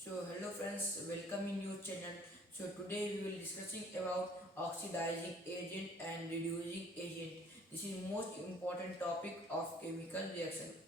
So hello friends, welcome in your channel. So today we will discussing about oxidizing agent and reducing agent. This is most important topic of chemical reaction.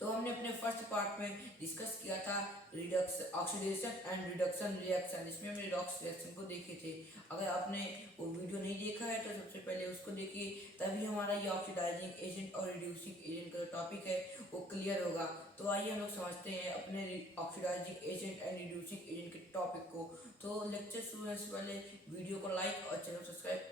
तो हमने अपने first part में discuss किया था Redux oxidation and reduction reaction, इसमें हम redox reaction को देखे थे। अगर आपने वो वीडियो नहीं देखा है तो सबसे पहले उसको देखिए, तभी हमारा ये ऑक्सीडाइजिंग एजेंट और रिड्यूसिंग एजेंट का जो टॉपिक है वो क्लियर होगा। तो आइए हम लोग समझते हैं अपने oxidising agent and reducing agent के टॉपिक को। तो लेक्चर शुरू होने से पहले वीडियो को लाइक और चैनल सब्सक्राइब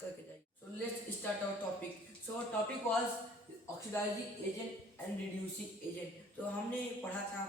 करके जाइए। So let's start our topic. So our topic was oxidizing agent and reducing agent. तो हमने पढ़ा था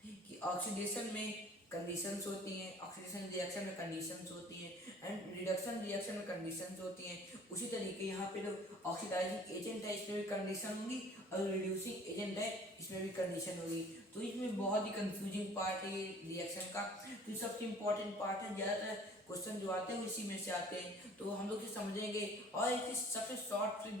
कि ऑक्सीडेशन में कंडीशंस होती हैं, ऑक्सीडेशन रिएक्शन में कंडीशंस होती हैं एंड रिडक्शन रिएक्शन में कंडीशंस होती हैं। उसी तरीके यहाँ पे जो ऑक्सीडाइजिंग एजेंट है इसमें भी कंडीशन होगी और रिड्यूसिंग एजेंट है इसमें भी कंडीशन होगी। तो इसमें बहुत ही कंफ्यूजिंग पार्ट है रिएक्शन का। तो सबसे इम्पोर्टेंट पार्ट है, ज़्यादातर क्वेश्चन जो आते हैं इसी में से आते हैं। तो हम लोग इसे समझेंगे और एक सबसे शॉर्ट ट्रिक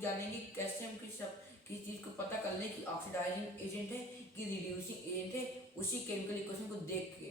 जानेंगे कैसे हम किसी चीज़ को पता कर लें कि ऑक्सीडाइजिंग एजेंट है कि रिड्यूसिंग एजेंट है, उसी केमिकल इक्वेशन को देख के।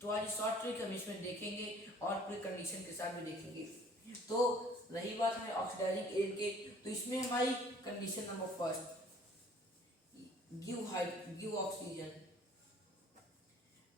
तो आज शॉर्ट ट्रिक हम इसमें देखेंगे और पूरे कंडीशन के साथ भी देखेंगे। तो रही बात हमें ऑक्सीडाइजिंग एजेंट के, तो इसमें हमारी condition number first, give oxygen.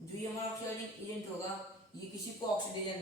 जो ये हमारा ऑक्सीडाइजिंग एजेंट होगा ये किसी को ऑक्सीजन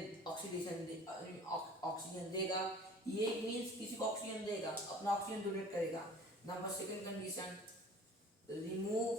देगा। ये मींस किसी को ऑक्सीजन देगा, अपना ऑक्सीजन डोनेट करेगा। Number second condition, remove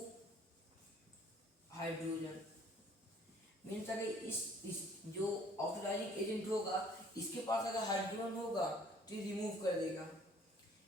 hydrogen. Means अगर इस जो ऑक्सीडाइजिंग एजेंट होगा इसके पास अगर हाइड्रोजन होगा तो ये रिमूव कर देगा।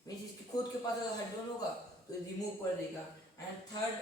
मीन्स इसके खुद के पास अगर हाइड्रोजन होगा तो रिमूव कर देगा। एंड थर्ड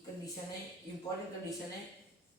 कंडीशन है, इंपॉर्टेंट कंडीशन है,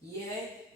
ये है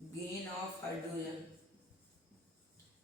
gain of hydrogen.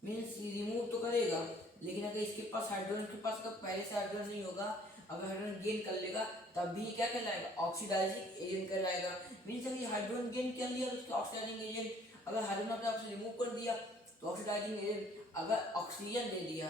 Means remove तो करेगा लेकिन अगर इसके पास हाइड्रोजन के पास अगर पहले से हाइड्रोजन नहीं होगा, अगर हाइड्रोजन गेन कर लेगा तब भी क्या कहलाएगा, ऑक्सीडाइजिंग एजेंट कहलाएगा। मीन्स अगर हाइड्रोजन गेन कर लिया तो उसके ऑक्सीडाइजिंग एजेंट, अगर हाइड्रोजन अपने आप से रिमूव कर दिया तो ऑक्सीडाइजिंग एजेंट, अगर ऑक्सीजन दे दिया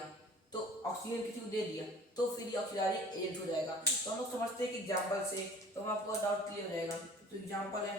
तो ऑक्सीजन किसी को दे दिया तो फिर ये ऑक्सीडाइजिंग एजेंट हो जाएगा। तो हम लोग समझते हैं कि एग्जाम्पल से, तो हम आपको डाउट क्लियर हो जाएगा। तो एग्जाम्पल है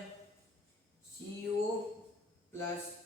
CO plus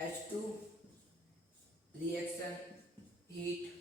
H2 reaction heat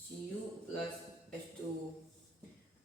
Cu plus H2O।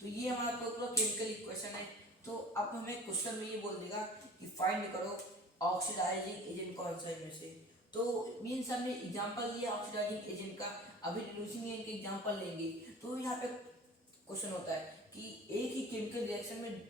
तो ये हमारा पूरा केमिकल इक्वेशन है। तो अब हमें क्वेश्चन में ये बोल देगा कि फाइंड करो ऑक्सीडाइजिंग एजेंट कौन सा है इनमें से। तो मीन्स हमने एग्जांपल लिया ऑक्सीडाइजिंग एजेंट का, अभी रिड्यूसिंग एजेंट के एग्जांपल लेंगे। तो यहाँ पे क्वेश्चन होता है कि एक ही केमिकल रिएक्शन में,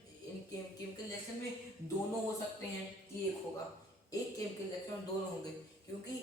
केमिकल रिएक्शन में दोनों हो सकते हैं कि एक होगा। एक केमिकल रिएक्शन में दोनों होंगे, क्योंकि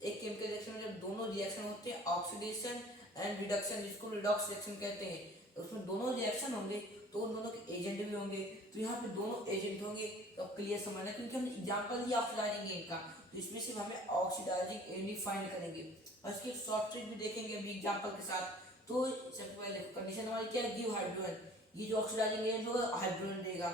एक केमिकल रिएक्शन में जब दोनों रिएक्शन होते हैं ऑक्सीडेशन एंड रिडक्शन, जिसको रिडॉक्स रिएक्शन कहते हैं, उसमें दोनों रिएक्शन होंगे तो उन दोनों के एजेंट भी होंगे। तो यहाँ पे दोनों एजेंट होंगे तो क्लियर समझना, क्योंकि हमने एग्जांपल दिया ऑक्सीडाइजिंग एजेंट का, तो इसमें सिर्फ हमें ऑक्सीडाइजिंग एजेंट फाइंड करेंगे और इसकी शॉर्ट ट्रिक भी देखेंगे अभी एग्जांपल के साथ। तो सबसे पहले कंडीशन हमारी क्या है, गिव हाइड्रोजन। ये जो ऑक्सीडाइजिंग एजेंट होगा हाइड्रोजन देगा,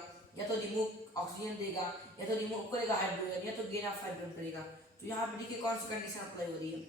या तो रिमूव ऑक्सीजन देगा, या तो रिमूव करेगा हाइड्रोजन, या तो गेन ऑफ हाइड्रोजन करेगा। तो यहाँ पे देखिए कौन सी कंडीशन अप्लाई हो रही है।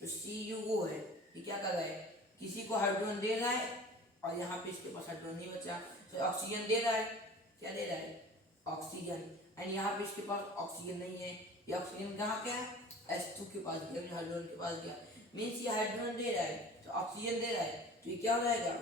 तो Cu वो है, ये क्या कर रहा है, किसी को हाइड्रोजन दे रहा है और यहाँ पे इसके पास हाइड्रोजन नहीं बचा तो ऑक्सीजन दे रहा है। क्या दे रहा है, ऑक्सीजन। एंड यहाँ पे इसके पास ऑक्सीजन नहीं है, ये ऑक्सीजन कहाँ गया, H2 के पास गया, हाइड्रोजन के पास गया। मीन्स ये हाइड्रोजन दे रहा है तो ऑक्सीजन दे रहा है, तो ये क्या हो जाएगा,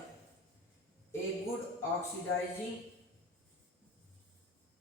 ए गुड ऑक्सीडाइजिंग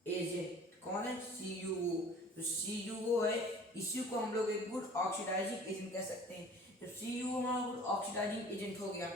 एजेंट। कौन है, CuO। तो CuO है, इसी को हम लोग एक गुड ऑक्सीडाइजिंग एजेंट कह सकते हैं। जब CuO हमारा गुड ऑक्सीडाइजिंग एजेंट हो गया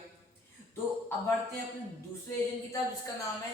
तो अब बढ़ते हैं अपने दूसरे एजेंट की तरफ जिसका नाम है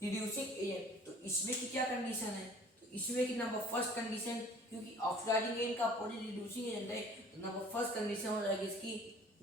रिड्यूसिंग एजेंट। तो इसमें की क्या कंडीशन है, तो इसमें की नंबर फर्स्ट कंडीशन, क्योंकि ऑक्सीडाइजिंग एजेंट का अपोजिट रिड्यूसिंग एजेंट है, तो नंबर फर्स्ट कंडीशन हो जाएगी इसकी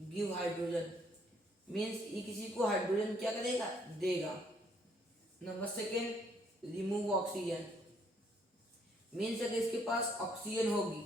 गिव हाइड्रोजन। मीन्स ये किसी को हाइड्रोजन क्या करेगा, देगा। Number second, remove oxygen. Means अगर इसके पास ऑक्सीजन होगी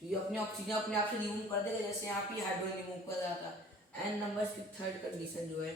तो ये अपने ऑक्सीजन अपने आप से रिमूव कर देगा, जैसे यहाँ पे हाइड्रोजन रिमूव कर रहा था। एंड नंबर की थर्ड कंडीशन जो है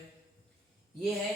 ये है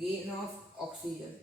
गेन ऑफ ऑक्सीजन।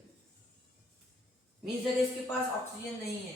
मीन्स अगर इसके पास ऑक्सीजन नहीं है,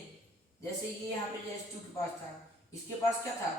जैसे ये यहाँ पे H2 के पास था, इसके पास क्या था,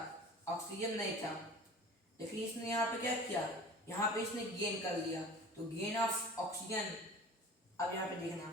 ऑक्सीजन नहीं था, लेकिन इसने यहाँ पे क्या किया, यहाँ पे इसने गेन कर लिया, तो गेन ऑफ ऑक्सीजन। अब यहाँ पे देखना,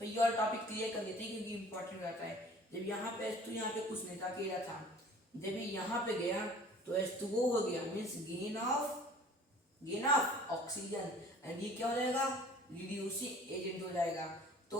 तो ये और टॉपिक क्लियर कर लेते हैं क्योंकि इंपॉर्टेंट रहता है। जब यहाँ पे H2 यहाँ पे कुछ नहीं था, अकेला था, जब ये यहाँ पे गया तो H2O हो गया, means gain of oxygen, and ये क्या हो जाएगा, रिड्यूसिंग एजेंट हो जाएगा। तो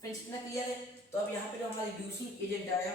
फ्रेंड्स इतना क्लियर है। तो अब यहाँ पे जो हमारा रिड्यूसिंग एजेंट आया,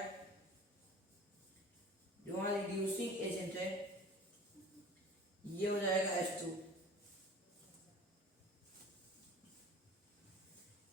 जो हमारा रिड्यूसिंग एजेंट है ये हो जाएगा H2।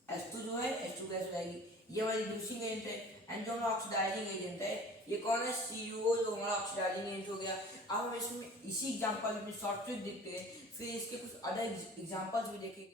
H2 जो है H2 गैस हो जाएगी, ये हमारा रिड्यूसिंग एजेंट है। एंड जो हमारा ऑक्सीडाइजिंग एजेंट है ये कौन है, CuO, जो हमारा ऑक्सीडाइजिंग एजेंट हो गया। अब हम इसमें इसी एग्जांपल में शॉर्ट ट्रिक देखते हैं, फिर इसके कुछ अदर एग्जांपल्स भी देखेंगे।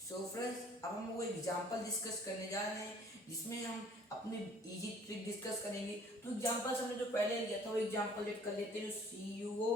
सो फ्रेंड्स अब हम वो एग्जांपल डिस्कस करने जा रहे हैं जिसमें हम अपने इजी ट्रिक डिस्कस करेंगे। तो एग्जांपल्स हमने जो पहले लिया था वो एग्जांपल लेट कर लेते हैं। CuO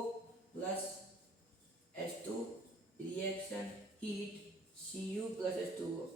plus H2 reaction heat Cu plus H2O।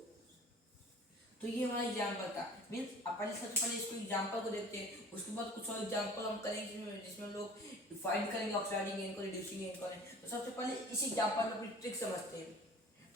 तो ये हमारा एग्जाम्पल था, मीन्स पहले सबसे पहले इसको एग्जाम्पल को देखते हैं, उसके बाद कुछ और एग्जाम्पल हम करेंगे जिसमें लोग फाइंड करेंगे ऑक्सीडाइजिंग एजेंट को, रिड्यूसिंग एजेंट को। तो सबसे पहले इस एग्जाम्पल में अपनी ट्रिक समझते हैं।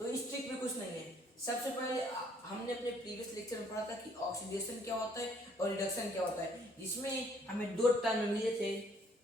तो इस ट्रिक में कुछ नहीं है, सबसे पहले हमने अपने प्रीवियस लेक्चर में पढ़ा था कि ऑक्सीडेशन क्या होता है और रिडक्शन क्या होता है, जिसमें हमें दो टर्म मिले थे।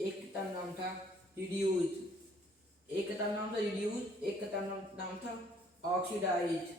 एक टर्म नाम था रिड्यूस, एक का नाम था रिड्यूस, एक का नाम था ऑक्सीडाइज।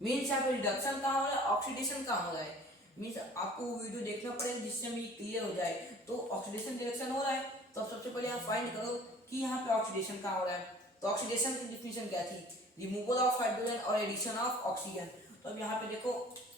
मीन्स यहाँ पे रिडक्शन कहाँ हो रहा है, ऑक्सीडेशन कहाँ हो रहा है, मीन्स आपको वो वीडियो देखना पड़ेगा जिससे हमें क्लियर हो जाए। तो ऑक्सीडेशन रिडक्शन हो रहा है, तो अब सबसे पहले आप फाइंड करो कि यहाँ पे ऑक्सीडेशन कहाँ हो रहा है। तो ऑक्सीडेशन की डिफिनीशन क्या थी, रिमूवल ऑफ हाइड्रोजन और एडिशन ऑफ ऑक्सीजन। तो अब यहाँ पे देखो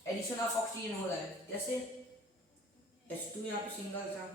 एडिशन ऑफ ऑक्सीजन हो रहा है, जैसे H2 यहाँ पे सिंगल था,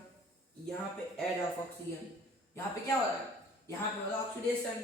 यहाँ पे ऐड ऑफ ऑक्सीजन, यहाँ पे क्या हो रहा है, यहाँ पे हो रहा है ऑक्सीडेशन।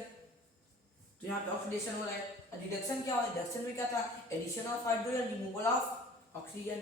तो यहाँ पे ऑक्सीडेशन हो रहा है। रिडक्शन क्या हो रहा है, रिडक्शन में क्या था, addition of hydrogen, removal of oxygen.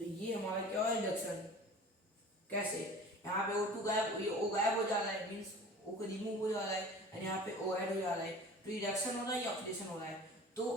तो ये हमारा क्या हो रहा है, रिडक्शन। कैसे, यहाँ पे O2 गायब, ये O गायब हो जा रहा है, मीन्स O को रिमूव हो जा रहा है, एंड यहाँ पे O ऐड हो जा रहा है। तो रिडक्शन हो रहा है या ऑक्सीडेशन हो रहा है। तो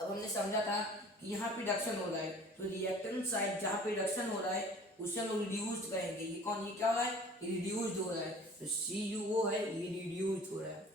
अब हमने समझा था कि यहाँ पे रिडक्शन हो रहा है, तो रिएक्टेंट साइड जहाँ पे रिडक्शन हो रहा है उसे हम रिड्यूस्ड कहेंगे। ये कौन, ये क्या हो रहा है, ये रिड्यूस्ड हो रहा है। तो CuO है, ये रिड्यूस्ड हो रहा है।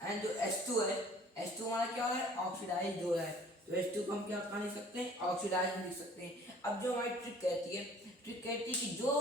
एंड जो H2 है, H2 हमारा क्या हो रहा है, ऑक्सीडाइज्ड हो रहा है। तो H2 को हम क्या कहा लिख सकते हैं, ऑक्सीडाइज्ड लिख सकते हैं। अब जो हमारी ट्रिक कहती है कि जो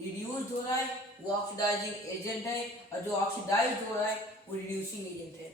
रिड्यूस्ड हो रहा है वो ऑक्सीडाइजिंग एजेंट है, और जो ऑक्सीडाइज्ड हो रहा है वो रिड्यूसिंग एजेंट है।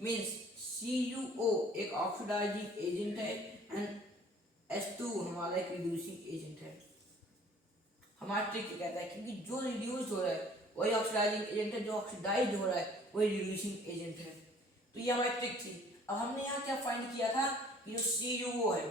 मीन्स CuO एक ऑक्सीडाइजिंग एजेंट है एंड H2 हमारा एक रिड्यूसिंग एजेंट है। हमारा ट्रिक कहता है क्योंकि जो रिड्यूस्ड हो रहा है वही ऑक्सीडाइजिंग एजेंट है, जो ऑक्सीडाइज्ड हो रहा है वही रिड्यूसिंग एजेंट है। तो ये हमारी ट्रिक थी। अब हमने यहाँ क्या फाइंड किया था कि जो CuO है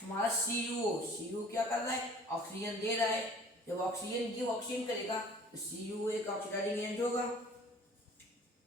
हमारा, CuO क्या कर रहा है, ऑक्सीजन दे रहा है। जब ऑक्सीजन करेगा तो CuO एक ऑक्सीडाइजिंग एजेंट होगा।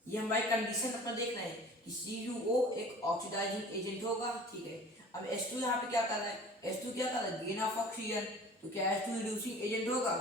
ये हमारी कंडीशन अपना देखना है कि CuO एक ऑक्सीडाइजिंग एजेंट होगा, ठीक है। अब H2 यहाँ पे क्या कर रहा है, H2 क्या कर रहा है, गेन ऑफ ऑक्सीजन। तो क्या H2 रिड्यूसिंग एजेंट होगा,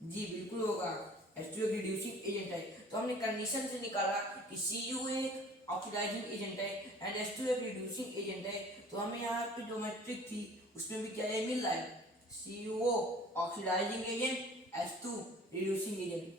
जी बिल्कुल होगा, H2 एक रिड्यूसिंग एजेंट है। तो हमने कंडीशन से निकाला कि CuO एक ऑक्सीडाइजिंग एजेंट है एंड H2 एक रिड्यूसिंग एजेंट है। तो हमें यहाँ पे जो मैट्रिक थी उसमें भी क्या ये मिल रहा है, CuO oxidising agent, H2 reducing agent.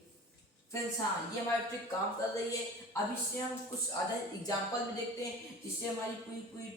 Friends हाँ, ये हमारी ट्रिक काम कर रही है। अब इससे हम कुछ अदर एग्जांपल भी देखते हैं जिससे हमारी पूरी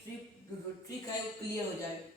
ट्रिक है वो क्लियर हो जाए।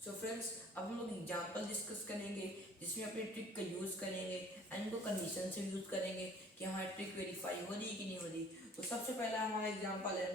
सो फ्रेंड्स अब हम लोग एग्जांपल डिस्कस करेंगे जिसमें अपने ट्रिक का यूज़ करेंगे एंड वो कंडीशन से यूज़ करेंगे कि हमारी ट्रिक वेरीफाई हो रही है कि नहीं हो रही। तो सबसे पहला हमारा एग्जांपल है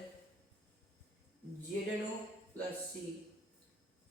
ZnO plus C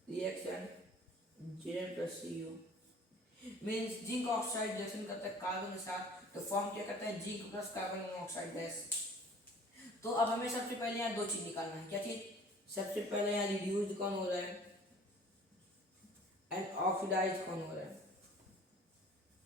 reaction Zn plus CO। Means zinc oxide reaction करता है कार्बन के साथ, तो फॉर्म क्या करता है, zinc plus carbon monoxide gas. तो अब हमें सबसे पहले यहाँ दो चीज निकालना है, क्या चीज, सबसे पहले यहाँ रिड्यूस्ड कौन हो रहा है एंड ऑक्सीडाइज कौन हो रहा है।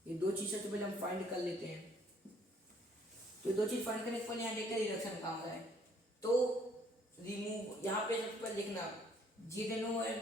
ये दो चीज सबसे पहले हम फाइंड कर लेते हैं। तो दो चीज फाइंड करने के पहले यहाँ देखते रिडक्शन कहाँ हो रहा है। तो रिमूव, यहाँ पे सबसे पहले देखना ZnO है,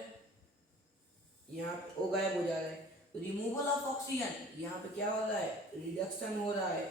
यहाँ पे O गायब हो जा रहा है। रिमूवल ऑफ ऑक्सीजन, यहाँ पे क्या हो रहा है, रिडक्शन हो रहा है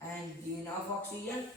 and gain of oxygen,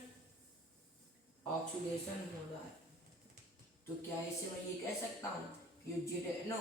oxidation हो रहा है। तो क्या इससे मैं ये कह सकता हूँ कि ZnO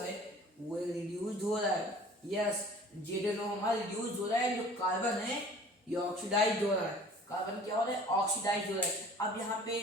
है वो रिड्यूस्ड हो रहा है। यस, ZNO हमारा रिड्यूस हो रहा है, जो कार्बन है ये ऑक्सीडाइज हो रहा है, कार्बन क्या हो रहा है, ऑक्सीडाइज हो रहा है। अब यहाँ पे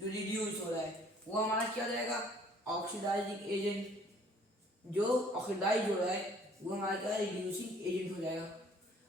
जो रिड्यूस हो रहा है वो हमारा क्या हो जाएगा, ऑक्सीडाइजिंग एजेंट, जो ऑक्सीडाइज हो रहा है वो हमारा क्या है, रिड्यूसिंग एजेंट हो जाएगा।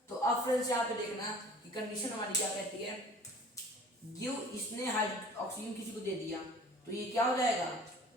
तो अब फ्रेंड्स यहाँ पे देखना कि कंडीशन हमारी क्या कहती है, इसने ऑक्सीजन किसी को दे दिया तो ये क्या हो जाएगा,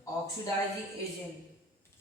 ऑक्सीडाइजिंग एजेंट।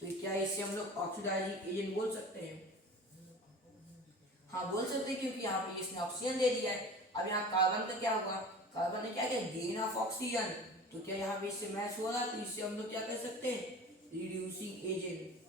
तो क्या इससे हम लोग ऑक्सीडाइजिंग एजेंट बोल सकते हैं, हाँ बोल सकते हैं, क्योंकि यहाँ पे इसने ऑक्सीजन दे दिया है। अब यहाँ कार्बन का क्या होगा, कार्बन ने क्या किया, गेन ऑफ ऑक्सीजन, तो क्या यहाँ पे इससे मैच हो रहा है, तो इससे हम लोग क्या कर सकते हैं, रिड्यूसिंग एजेंट।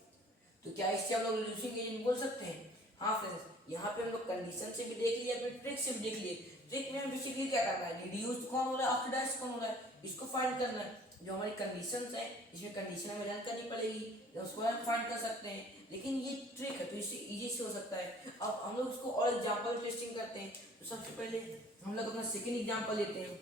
तो क्या इससे हम लोग रिड्यूसिंग एजेंट बोल सकते हैं। हाँ फ्रेंड्स, यहाँ पे हम लोग कंडीशन से भी देख लिया, फिर ट्रिक से भी देख लिए। ट्रिक में हम बेसिकली क्या करना है, रिड्यूस कौन हो रहा है, ऑक्सीडाइज कौन हो रहा है, इसको फाइंड करना है। जो हमारी कंडीशंस है, इसमें कंडीशन हमें रन करनी पड़ेगी, तो उसको हम फाइंड कर सकते हैं। लेकिन ये ट्रिक है तो इससे इजी से हो सकता है। अब हम लोग उसको और एग्जांपल टेस्टिंग करते हैं। तो सबसे पहले हम लोग अपना सेकंड एग्जांपल लेते हैं।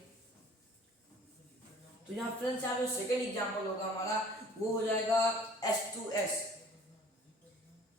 तो यहाँ फ्रेंड्स यहाँ पे सेकंड एग्जांपल होगा हमारा, वो हो जाएगा H2S,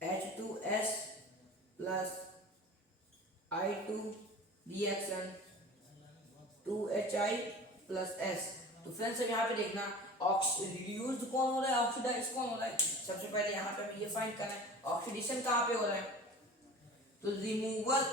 H2S plus I2 reaction 2HI plus S। तो फ्रेंड्स अब यहाँ पे देखना, रिड्यूस्ड कौन हो रहा है, ऑक्सीडाइज कौन हो रहा है। सबसे पहले यहाँ पे ये फाइंड करना है ऑक्सीडेशन कहाँ पे हो रहा है। तो रिमूवल,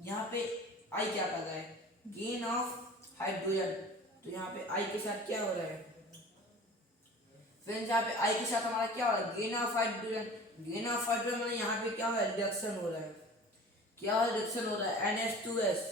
यहाँ पे I क्या कर रहा है, गेन ऑफ हाइड्रोजन। तो यहाँ पे I के साथ क्या हो रहा है फ्रेंड्स, यहाँ पे I के साथ हमारा क्या हो रहा है, gain of hydrogen. Gain of hydrogen मतलब यहाँ पे क्या हो रहा है, रिडक्शन हो रहा है। क्या रिडक्शन हो रहा है, NH2S,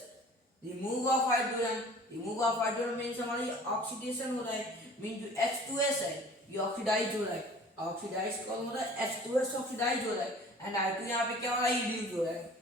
remove of hydrogen. Remove of hydrogen means हमारी ऑक्सीडेशन हो रहा है, मीन जो H2S है ये ऑक्सीडाइज हो रहा है। ऑक्सीडाइज कौन हो रहा है, H2S ऑक्सीडाइज हो रहा है। एंड I2 यहाँ पे क्या हो रहा है, रिड्यूस हो रहा है।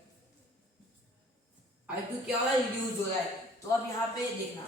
I2 क्या हो रहा है, रिड्यूस हो रहा है। तो अब यहाँ पे देखना,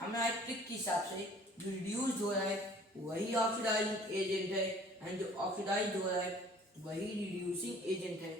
हमें ट्रिक के हिसाब से जो रिड्यूस हो रहा है वही ऑक्सीडाइजिंग एजेंट है, एंड जो ऑक्सीडाइज हो रहा है वही रिड्यूसिंग एजेंट है।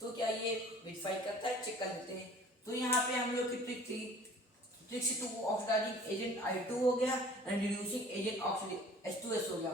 तो क्या ये वेरीफाई करता है, चेक कर लेते हैं। तो यहाँ पे हम लोग की ट्रिक थी, ट्रिक से टू ऑक्सीडाइजिंग एजेंट I2 हो गया एंड रिड्यूसिंग एजेंट H2S हो गया।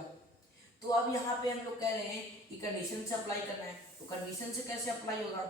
तो अब यहाँ पे हम लोग कह रहे हैं कि कंडीशन से अप्लाई करना है। तो कंडीशन से कैसे अप्लाई होगा,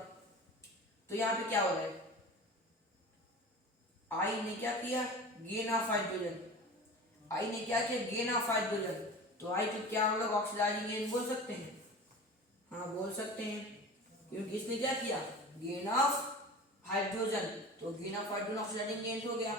तो यहाँ पे क्या हो रहा है, आई ने क्या किया, गेन ऑफ हाइड्रोजन। आई ने क्या किया, गेन ऑफ हाइड्रोजन। तो आई को क्या हम लोग ऑक्सीडाइजिंग एजेंट बोल सकते हैं, हाँ बोल सकते हैं, क्योंकि इसने क्या किया, गेन ऑफ हाइड्रोजन। तो gain of hydrogen oxidising agent हो गया।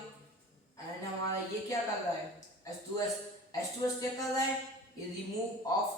एंड हमारा ये क्या कर रहा है, H2S। H2S क्या कर रहा है, ये रिमूव ऑफ,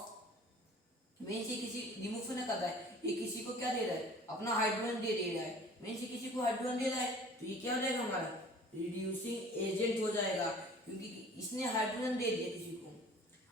मीन्स ये किसी रिमूव नहीं कर रहा है, ये किसी को क्या दे रहा है, अपना हाइड्रोजन दे रहा है। मीन्स ये किसी को हाइड्रोजन दे रहा है, तो ये क्या हो जाएगा हमारा, रिड्यूसिंग एजेंट हो जाएगा, क्योंकि इसने हाइड्रोजन दे दिया किसी को,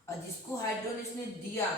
और जिसको हाइड्रोजन इसने दिया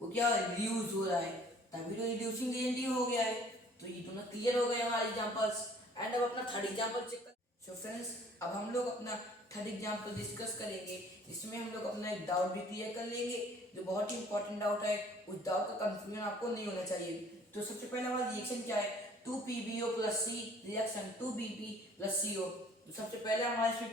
वो क्या रिड्यूस हो रहा है, तभी तो रिड्यूसिंग एजेंट ही हो गया है। तो ये दोनों क्लियर हो गए हमारे एग्जांपल्स। एंड अब अपना थर्ड एग्जांपल चेक कर। सो फ्रेंड्स, अब हम लोग अपना थर्ड एग्जांपल डिस्कस करेंगे, जिसमें हम लोग अपना एक डाउट भी क्लियर कर लेंगे, जो बहुत ही इंपॉर्टेंट डाउट है। उस डाउट का कंफ्यूजन आपको नहीं होना चाहिए। तो सबसे पहले हमारा रिएक्शन क्या है, 2PbO plus C reaction 2Bp plus CO। तो सबसे पहले हमारे इसमें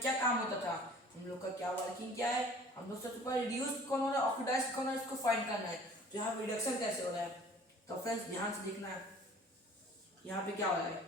क्या काम होता था, हम लोग का क्या वर्किंग क्या है, हम लोग सबसे पहले रिड्यूस कौन हो रहा है, ऑक्सीडाइज कौन हो रहा है, इसको फाइंड करना है। तो यहाँ रिडक्शन कैसे हो रहा है, तो फ्रेंड्स ध्यान से देखना है, यहाँ पे क्या हो रहा है,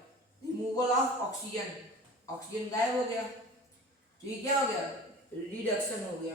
रिमूवल ऑफ ऑक्सीजन, ऑक्सीजन गायब हो गया, तो ये क्या हो गया, रिडक्शन हो गया।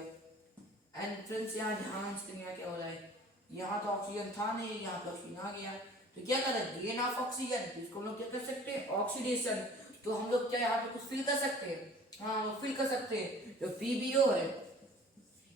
एंड फ्रेंड्स यहाँ ध्यान से देखना क्या हो रहा है, यहाँ तो ऑक्सीजन था नहीं, यहाँ पे ऑक्सीजन आ गया, तो क्या कर रहे हैं, गेन ऑफ ऑक्सीजन। तो इसको हम लोग क्या कर सकते हैं, ऑक्सीडेशन। तो हम लोग क्या यहाँ पे कुछ फिल कर सकते हैं, हाँ हम फिल कर सकते हैं। जो PbO है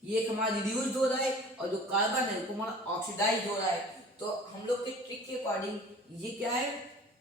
ये एक हमारा रिड्यूस्ड हो रहा है, और जो कार्बन है वो हमारा ऑक्सीडाइज हो रहा है। तो हम लोग के ट्रिक के अकॉर्डिंग ये क्या है,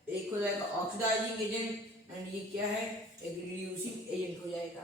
एक हो जाएगा ऑक्सीडाइजिंग एजेंट, एंड ये क्या है, एक रिड्यूसिंग एजेंट हो जाएगा।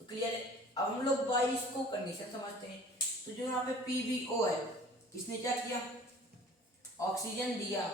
तो क्लियर है। अब हम लोग बाई इसको कंडीशन समझते हैं। तो जो यहाँ पे PbO है, इसने क्या किया, ऑक्सीजन दिया,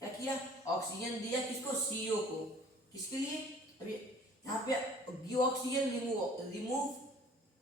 क्या किया, ऑक्सीजन दिया किसको, CO को। किसके लिए, अभी यहाँ पे गिव ऑक्सीजन, रिमूव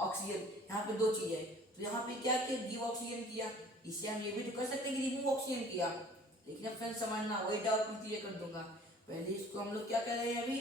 ऑक्सीजन, यहाँ पे दो चीजें। तो यहाँ पे क्या किया, गिव ऑक्सीजन किया, इससे हम ये भी तो कर सकते हैं कि रिमूव ऑक्सीजन किया। लेकिन अब फ्रेंड्स समझना, वही डाउट मैं क्लियर कर दूंगा। पहले इसको हम लोग क्या कर रहे हैं, अभी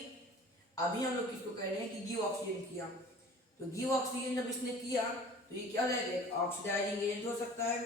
अभी हम लोग किसको कह रहे हैं कि गिव ऑक्सीजन किया। तो गिव ऑक्सीजन जब इसने किया तो ये क्या रहेगा, ऑक्सीडाइजिंग एजेंट हो सकता है,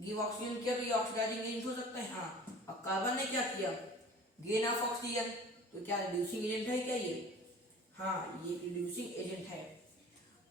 गिव ऑक्सीजन किया तो ये ऑक्सीडाइजिंग एजेंट हो सकता है। हाँ, अब कार्बन ने क्या किया, गेन ऑफ ऑक्सीजन, तो क्या रिड्यूसिंग एजेंट है क्या ये? हाँ, ये रिड्यूसिंग एजेंट है।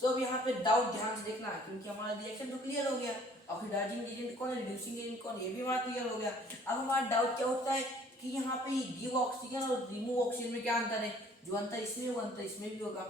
तो अब यहाँ पे डाउट ध्यान से देखना, क्योंकि हमारा रिएक्शन तो क्लियर हो गया, ऑक्सीडाइजिंग एजेंट कौन है, रिड्यूसिंग एजेंट कौन है, ये भी हमारा क्लियर हो गया। अब हमारा डाउट क्या होता है कि यहाँ पे गिव ऑक्सीजन और रिमूव ऑक्सीजन में क्या अंतर है? जो अंतर इसमें वो अंतर इसमें भी होगा,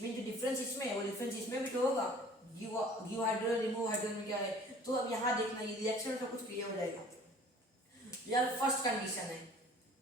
मीन जो डिफरेंस इसमें है वो डिफरेंस इसमें भी तो होगा। गिव हाइड्रोजन रिमूव हाइड्रोजन में क्या है? तो अब यहाँ देखना, ये रिएक्शन सब कुछ क्लियर हो जाएगा। यार फर्स्ट कंडीशन है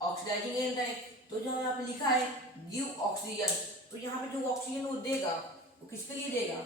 ऑक्सीडाइजिंग एजेंट है, तो जो यहाँ पे लिखा है गिव ऑक्सीजन, तो यहाँ पे जो ऑक्सीजन वो देगा वो किसके लिए देगा?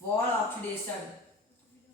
फॉर ऑक्सीडेशन,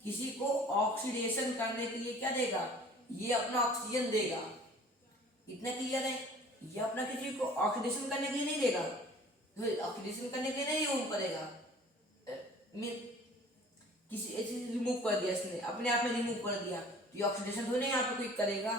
किसी को ऑक्सीडेशन करने के लिए क्या देगा? ये अपना ऑक्सीजन देगा। इतना क्लियर है? ये अपना किसी को ऑक्सीडेशन करने के लिए नहीं देगा, तो ऑक्सीडेशन करने के लिए नहीं यूज करेगा, किसी ऐसे रिमूव कर दिया इसने, अपने आप में रिमूव कर दिया, तो ये ऑक्सीडेशन तो नहीं यहाँ पे कोई करेगा,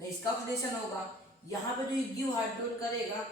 नहीं इसका ऑक्सीडेशन होगा। यहाँ पे जो ये गिव हाइड्रोजन करेगा,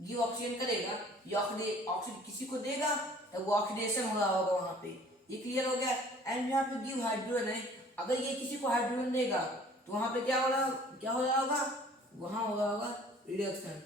गिव ऑक्सीजन करेगा, ये ऑक्सीजन किसी को देगा तो वो ऑक्सीडेशन हो रहा होगा वहाँ पे, ये क्लियर हो गया। एंड यहाँ पे गिव हाइड्रोजन है, अगर ये किसी को हाइड्रोजन देगा तो वहाँ पे क्या हो रहा होगा, वहाँ हो रहा होगा रिडक्शन।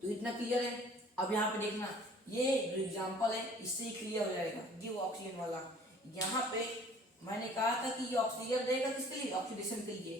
तो इतना क्लियर है। अब यहाँ पे देखना, ये जो एग्जाम्पल है इससे ही क्लियर हो जाएगा गिव ऑक्सीजन वाला। यहाँ पे मैंने कहा था कि ये ऑक्सीजन देगा किसके लिए? ऑक्सीडेशन के लिए,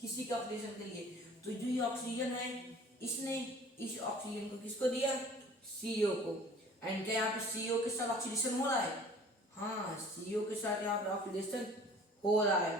किसी के ऑक्सीडेशन के लिए। तो जो ये ऑक्सीजन है, इसने इस ऑक्सीजन को किसको दिया? सीओ को। एंड क्या यहाँ पे सीओ के साथ ऑक्सीडेशन हो रहा है? हाँ, सीओ के साथ यहाँ पे ऑक्सीडेशन हो रहा है।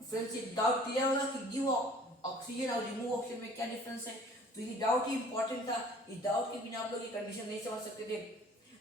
फ्रेंड्स, ये डाउट क्लियर होगा कि गिव ऑक्सीजन और रिमूव ऑक्सीजन में क्या डिफरेंस है। तो ये डाउट ही इंपॉर्टेंट था, इस डाउट के बिना आप लोग ये कंडीशन नहीं समझ सकते थे।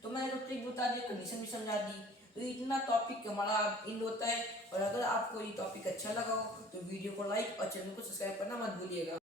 तो मैंने तो ट्रिक बता दी, कंडीशन भी समझा दी। तो इतना टॉपिक हमारा एंड होता है। और अगर आपको ये टॉपिक अच्छा लगा हो तो वीडियो को लाइक और चैनल को सब्सक्राइब करना मत भूलिएगा।